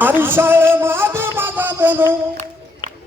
आणि शाळे माझे माझा बोलो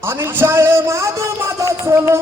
आणि शाळे माझे माझा सोलो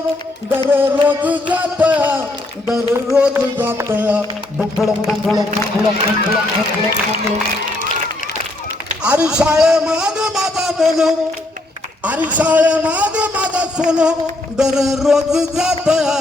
दररोज जातया दररोज जातया बुबळम बुबळम बुबळम बुबळम बुबळम बुबळम आणि शाळे माझे माझा बोलो आणि शाळे माझे माझा सोलो दररोज जातया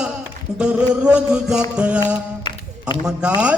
दररोज जातया मग काय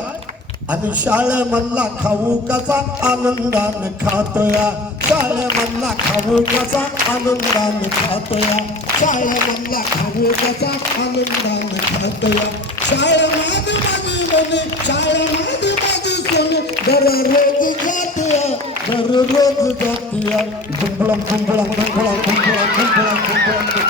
आणि शाळेमधला खाऊ कसा आनंदाने खातोया शाळेमधला खाऊ कसा आनंदाने खातोया शाळेमधला खाऊ कसा आनंदाने खातोया शाळेमध्ये माझी मुली शाळेमध्ये माझी सोनी दररोज जातया दररोज जातया बुंबळम बुंबळम बुंबळम बुंबळम बुंबळम बुंबळम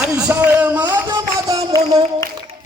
आणि शाळेमध्ये माझा बोलो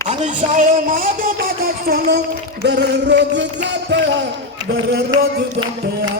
आणि शाळेमध्ये माझा सोनो दररोज जातया दररोज जातया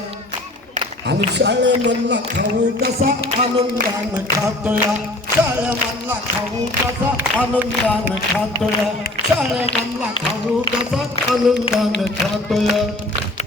आणि शाळेमधला खाऊ कसा आनंदाने खातोया शाळेमधला खाऊ कसा आनंदाने खातोया शाळेमधला खाऊ कसा आनंदाने खातोया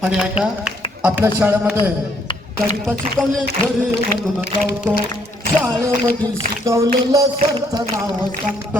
आणि ऐका आपल्या शाळेमध्ये कविता शिकवली घरी म्हणून गावतो शाळेमध्ये शिकवलेलं सरचं नाव सांगतो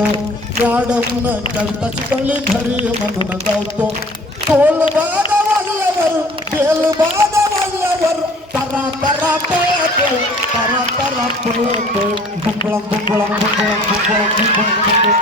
मॅडमनं कविता शिकवली घरी म्हणून गावतो टोल बागा वाजल्यावर बेल बागा वाजल्यावर तरा तरा पळतो तरा तरा पळतो बुबळा बुबळा बुबळा बुबळा बुबळा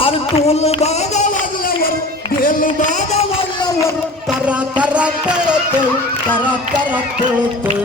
अरे टोल बागा वाजल्यावर बेल बागा वाजल्यावर तरा तरा पळतो तरा तरा पळतो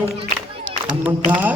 मग काय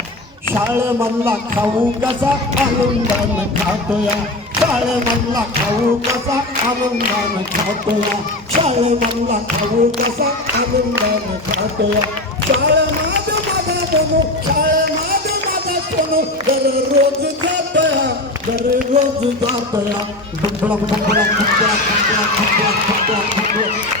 शाळेमधला खाऊ कसा आनंदाने खातोया शाळेमधला खाऊ कसा आनंदाने खातोया शाळेमधला खाऊ कसा आनंदाने खातोया शाळेमध्ये माझा बोलो शाळेमध्ये माझा सोनो दररोज जातया दररोज जातया बुबळम बुबळम बुबळम बुबळम बुबळम बुबळम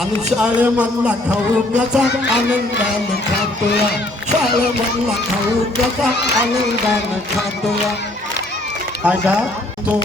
आणि शाळेमधला खाऊ कसा आनंदाने खातोया शाळेमधला खाऊ कसा आनंदाने खातोया ऐका तो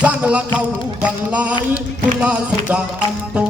चांगला खाऊ बनलाई तुला सुद्धा आणतो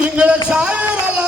इंग्लिश शाळेला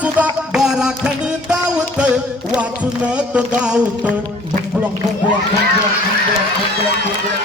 सुद्धा बाराखडी दावतय वाचून तो गावतोय बुबळम बुबळम बुबळम बुबळम बुबळम बुबळम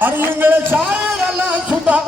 अरे इंग्लिश शाळेला सुद्धा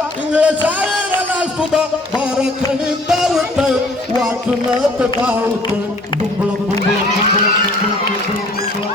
बाराखडी दावतय वाचून तो गावतोय बुबळम बुबळम बुबळम बुबळम बुबळम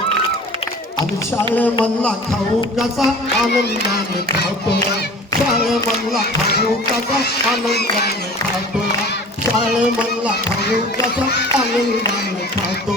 आणि शाळेमधला खाऊ कसा आनंदाने खातोया शाळेमधला खाऊ कसा आनंदाने खातोया शाळेमधला खाऊ कसा आनंदाने खातो